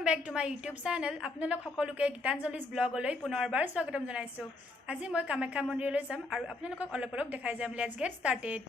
Welcome back to my YouTube channel. আপোনালোক সকলোকে গীতাঞ্জলি's ব্লগলৈ পুনৰবাৰ স্বাগতম জনাইছো। আজি মই কামাখ্যা মন্দিৰলৈ যাম আৰু আপোনালোকক অলপ দেখাই যাম। Let's get started.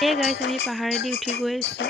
Hey guys, আমি পাহাৰেদি উঠি গৈ আছো।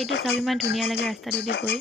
এইটো চাব ইমান ধুনীয়া লাগে ৰাস্তাটোদি গৈ।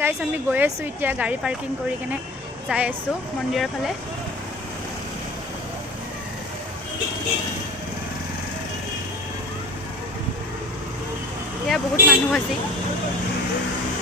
Guys, আমি গৈ আছো এতিয়া গাড়ী পাৰ্কিং কৰি কেনে যাই আছো মন্দিৰৰ ফালে। ইয়া বহুত মানুহ আছে।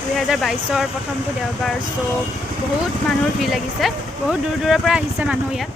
2022ৰ প্ৰথমটো দেওবাৰ সো বহুত মানুহৰ ভিৰ লাগিছে। বহুত দূৰ দূৰৰ পৰা আহিছে মানুহ ইয়াত।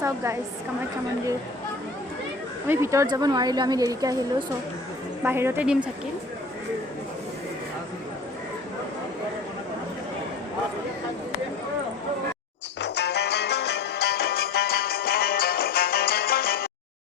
চাওক গাইজ কামাখ্যা মন্দিৰ। আমি ভিতৰত যাব নোৱাৰিলোঁ, আমি দেৰিকৈ আহিলোঁ, চ' বাহিৰতে দিম থাকিল।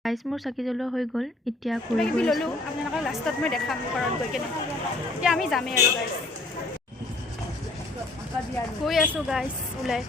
গাইজ মোৰ চাকি জ্বলোৱা হৈ গ'ল। এতিয়া কিবা কিবি ল'লোঁ, আপোনালোকক লাষ্টত মই দেখাম ঘৰত গৈ কেনে। এতিয়া আমি যামেই আৰু গাইজ। গৈ আছোঁ গাইজ ওলাই।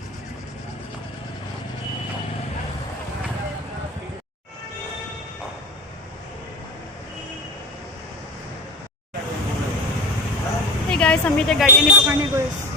গাইজ আমি এতিয়া গাড়ী আনিবৰ কাৰণে গৈ আছোঁ।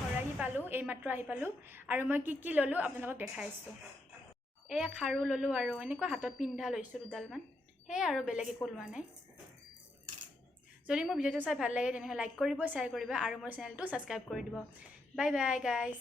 ঘৰ আহি পালোঁ, এইমাত্ৰ আহি পালোঁ আৰু মই কি ল'লোঁ আপোনালোকক দেখাইছোঁ। এয়া খাৰু ল'লোঁ আৰু এনেকুৱা হাতত পিন্ধা লৈছোঁ দুডালমান। সেয়াই আৰু বেলেগ একো লোৱা নাই। যদি মোৰ ভিডিঅ'টো চাই ভাল লাগে তেনেহ'লে লাইক কৰিব, শ্বেয়াৰ কৰিব আৰু মোৰ চেনেলটো ছাবস্ক্ৰাইব কৰি দিব। Bye bye guys.